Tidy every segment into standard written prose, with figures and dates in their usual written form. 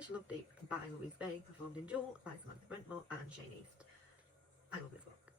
Fish Love Deep by Louise performed in Jewel by Samantha Brentmoor and Shane East. I love this book.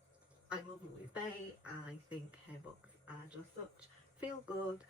I love Louise Bay. I think her books are just such feel good,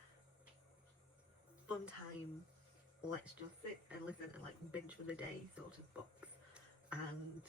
fun time, let's just sit and listen and like binge for the day sort of books. And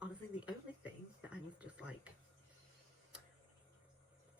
honestly, the only thing that I was just like,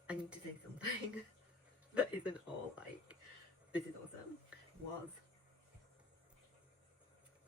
I need to say something that isn't all like, this is awesome, was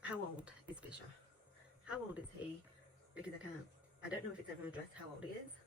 how old is Fisher? How old is he? Because I don't know if it's ever addressed how old he is,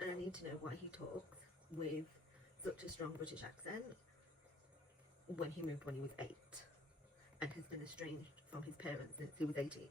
and I need to know why he talks with such a strong British accent when he moved when he was 8 and has been estranged from his parents since he was 18.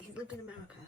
He's lived in America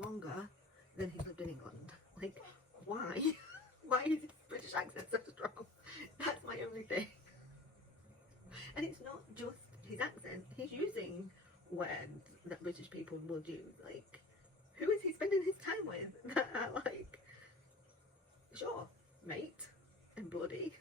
longer than he's lived in England. Like, why? Why is his British accent so strong? That's my only thing. And it's not just his accent, he's using words that British people would use. Like, who is he spending his time with that are like, sure, mate and bloody?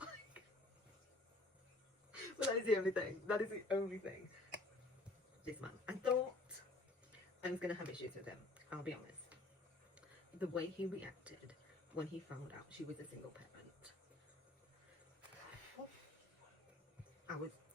Like, but that is the only thing. That is the only thing. This man. I thought I was going to have issues with him, I'll be honest. The way he reacted when he found out she was a single parent.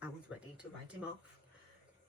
I was ready to write him off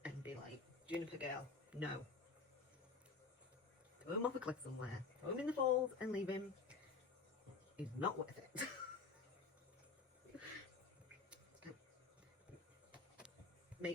and be like, Juniper girl, no. Throw him off a cliff somewhere. Throw him in the falls and leave him. He's not worth it.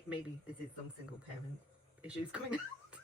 Maybe this is some single parent issues coming out.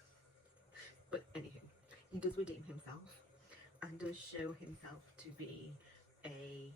But anywho, he does redeem himself and does show himself to be a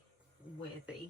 worthy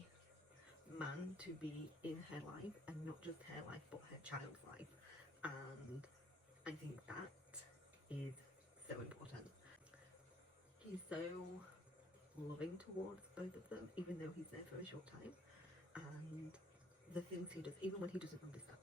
man to be in her life, and not just her life but her child's life, and I think that is so important. He's so loving towards both of them, even though he's there for a short time, and the things he does, even when he doesn't understand.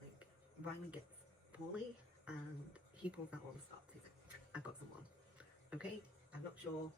Like, Riley gets poorly and he pulls out all the stops. He's like, I've got someone, okay, I'm not sure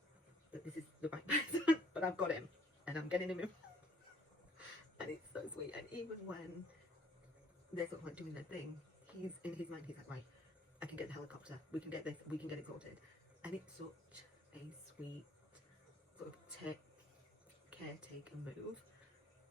that this is the right person, but I've got him and I'm getting him in. And it's so sweet. And even when they're sort of like doing their thing, he's in his mind, he's like, right, I can get the helicopter, we can get this, we can get it sorted. And it's such a sweet sort of caretaker move,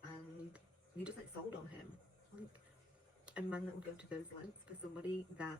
and you just like sold on him. Like, a man that would go to those lengths for somebody that,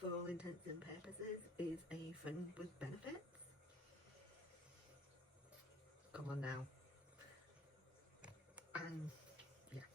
for all intents and purposes, is a friend with benefits. Come on now. And yeah,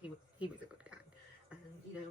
he was a good guy. And you know,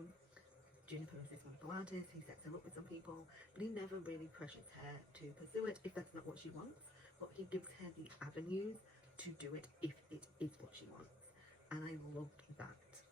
Juniper is this wonderful artist, he sets her up with some people, but he never really pressures her to pursue it if that's not what she wants, but he gives her the avenues to do it if it is what she wants. And I loved that.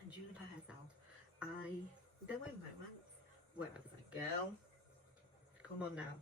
And Juniper herself, there were moments where I was like, girl, come on now,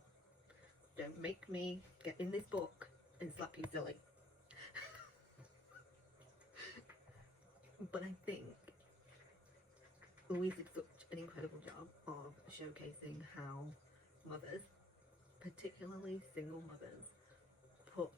don't make me get in this book and slap you silly. But I think Louise did such an incredible job of showcasing how mothers, particularly single mothers, put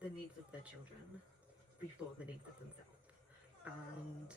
the needs of their children before the needs of themselves. And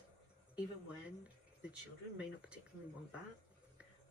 even when the children may not particularly want that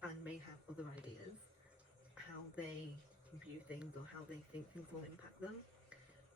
and may have other ideas, how they view things or how they think things will impact them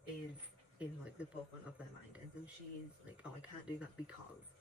is in like the forefront of their mind. And so she's like, oh, I can't do that because,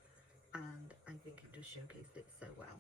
and I think it just showcased it so well.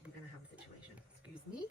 We're gonna have a situation. Excuse me.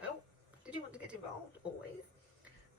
No. Did you want to get involved? Always.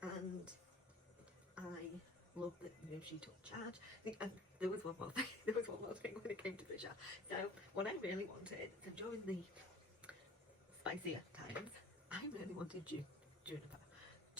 And I love that, you know, she took charge. There was one more thing. There was one more thing when it came to Fisher. So what I really wanted, so during the spicier times, I really wanted Juniper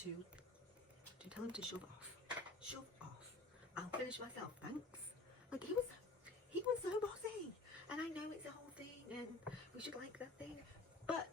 to tell him to shove off. Shove off. I'll finish myself, thanks. Like, he was so bossy. And I know it's a whole thing and we should like that thing, but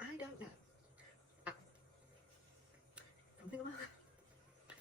I don't know. Something about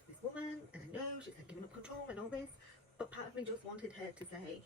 this woman, and I know she's like giving up control and all this, but part of me just wanted her to say,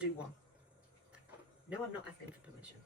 do one. No, I'm not asking for permission.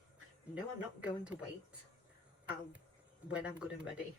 No, I'm not going to wait. When I'm good and ready.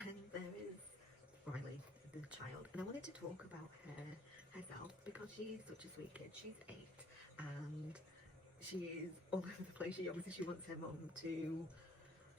And there is Riley, the child, and I wanted to talk about herself because she's such a sweet kid. She's 8 and she is all over the place. She wants her mum to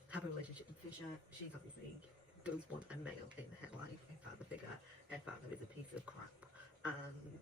have a relationship with Fisher. She's obviously does want a male in her life, a father figure. Her father is a piece of crap and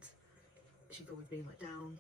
she's always being let down.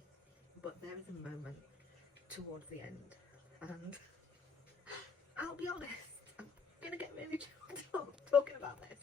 But there is a moment towards the end, and I'll be honest, I'm gonna get really choked up talking about this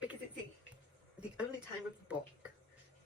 because it's the only time of the book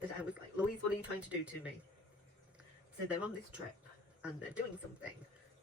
that I was like, Louise, what are you trying to do to me? So they're on this trip and they're doing something,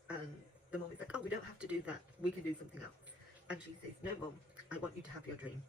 and the mum is like, oh, we don't have to do that, we can do something else. And she says, no mum, I want you to have your dream.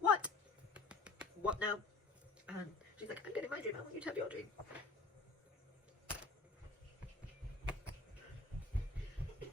What now? And she's like, I'm getting my dream, I want you to have your dream.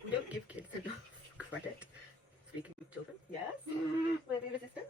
We don't give kids enough credit. Speaking of children, yes, maybe resistance.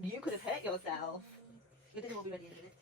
You could have hurt yourself. Your dinner will be ready in a minute.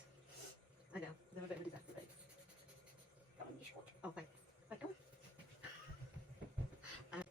I know, they're a bit of a disaster base. Oh, thanks.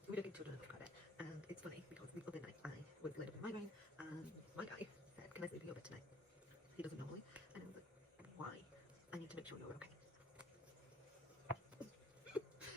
We don't give children enough credit, and it's funny because the other night I was laid up in my brain, and my guy said, can I sleep in your bed tonight? He doesn't normally, and I was like, why? I need to make sure you're okay.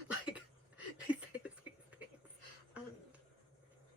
Like, they say the same things, and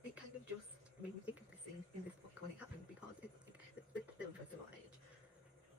it kind of just made me think of this scene in this book when it happened, because it's like the first of our age,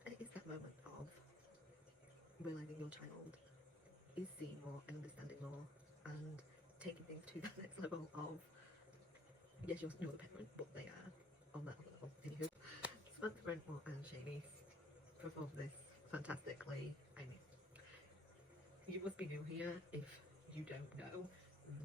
and it is that moment of realising your child is seeing more and understanding more, and taking things to that next level of, yes, you're the parent, but they are on that other level. Anywho, Samantha, Brentmoor and Shanice performed this fantastically. I mean, you must be new here if you don't know.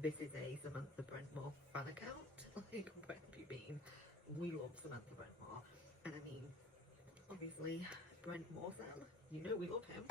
This is a Samantha Brentmoor fan account. Like, where have you been? We love Samantha Brentmoor. And I mean, obviously, Brentmoor fan, you know we love him.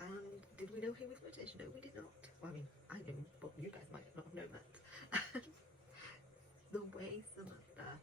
And did we know he was British? No, we did not. Well, I mean, I knew, but you guys might not have known that. The way Samantha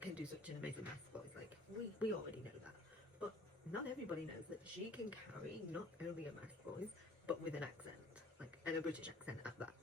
can do such an amazing mask voice, like, we already know that. But not everybody knows that she can carry not only a mask voice, but with an accent, like, and a British accent at that.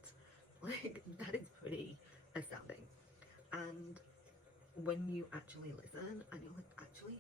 Like, that is pretty astounding. And when you actually listen, and you're like, actually,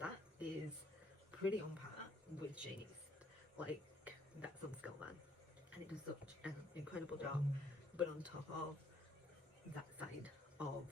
that is pretty on par with Shanice. Like, that's some skill, man. And it does such an incredible job. But on top of that side of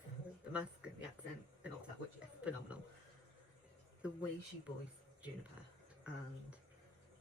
the mask and the accent and all that, which is phenomenal, the way she voiced Juniper and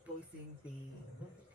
voicing the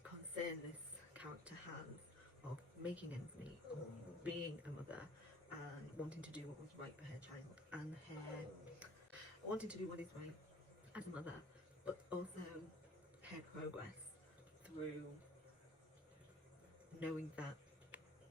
concern this character has of making ends meet, of being a mother and wanting to do what was right for her child, and her wanting to do what is right as a mother, but also her progress through knowing that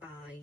by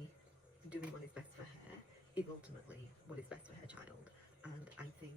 doing what is best for her is ultimately what is best for her child. And I think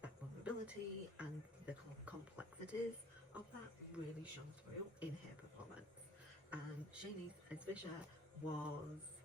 that vulnerability and the complexities of that really shone through in her performance. And Shanice as Fisher was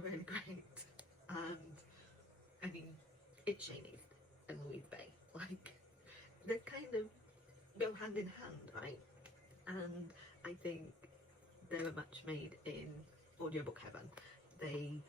really great. And I mean, it's Shanice and Louise Bay. Like, they kind of go hand in hand, right? And I think they're a match made in audiobook heaven. They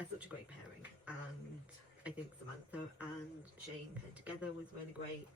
are such a great pairing, and I think Samantha and Shane paired together was really great.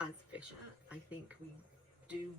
As Fisher, I think we do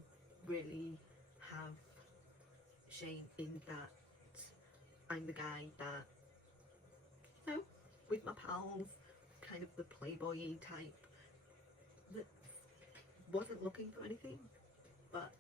really have Shane in that I'm the guy that, you know, with my pals, kind of the playboy type that wasn't looking for anything, but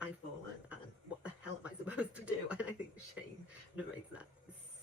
I've fallen, and what the hell am I supposed to do? And I think Shane narrates that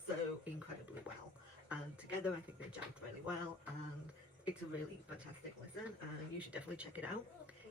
so incredibly well, and together I think they jummed really well, and it's a really fantastic listen, and you should definitely check it out.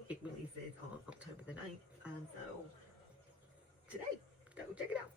It releases on October the 9th, and so today, go check it out.